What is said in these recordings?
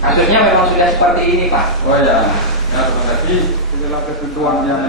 Kasusnya memang sudah seperti ini, Pak. Oh ya, ya terima kasih. Setelah ketentuan yang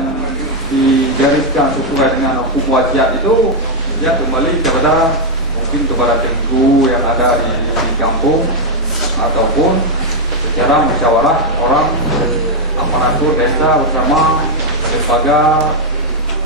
digariskan sesuai dengan hukum wasiat itu, ya kembali kepada mungkin kepada tengku yang ada di kampung ataupun secara musyawarah orang aparatur desa bersama lembaga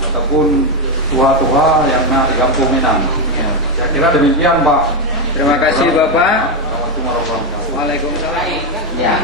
ataupun tuha-tuha yang ada di kampung Minang. Ya. Saya kira demikian, Pak. Terima kasih, Bapak. Waalaikumsalam. Ya.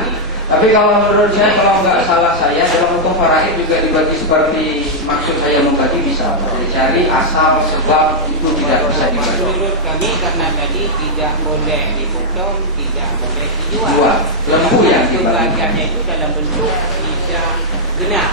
Tapi kalau menurut saya, kalau nggak salah saya, dalam hukum faraid juga dibagi seperti maksud saya membagi bisa. Cari asal sebab itu tidak bisa dibagi. Menurut kami karena tadi tidak boleh dipotong, tidak boleh dijual. Lembu yang dibagi. Pembagiannya itu dalam bentuk tidak genap,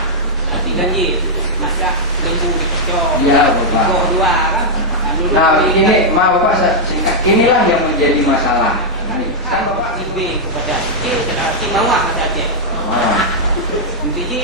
tapi ganjil. Masa lembu dipotong, Ya, Bapak. dipotong dua kan? Nah, ini, maaf Bapak, singkat. Inilah yang menjadi masalah. Kan Bapak tibe kepada si mawah ada aja. Intinya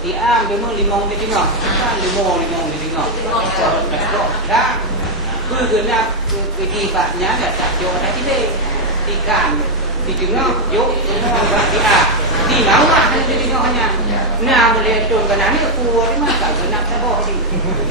dia memang limong di tengah, kan limong di tengah. Dah, kerana kehidupannya ada tak jauh ada tibe, ikan di tengah jauh semua dia di mawah ada di tengahnya. Nah boleh tu kerana ni kuat ni maka nak sabok di.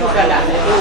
Dalam itu.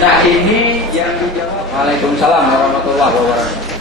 Nah, ini yang dijawab. Waalaikumsalam warahmatullahi wabarakatuh.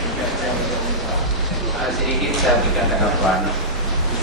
Sedikit saya berikan tanggapan.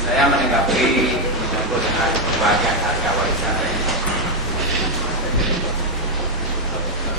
Saya menanggapi menyangkut dengan pembagian harga warisan.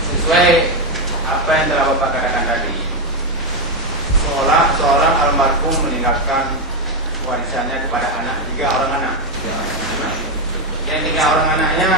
Sesuai apa yang telah Bapak katakan tadi, seorang almarhum meninggalkan warisannya kepada anak, 3 orang anak. Yang 3 orang anaknya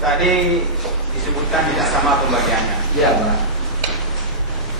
tadi disebutkan tidak sama pembagiannya. Iya, Pak.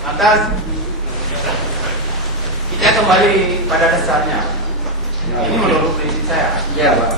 Lantas kita kembali pada dasarnya. Ini menurut prinsip saya. Iya, Pak.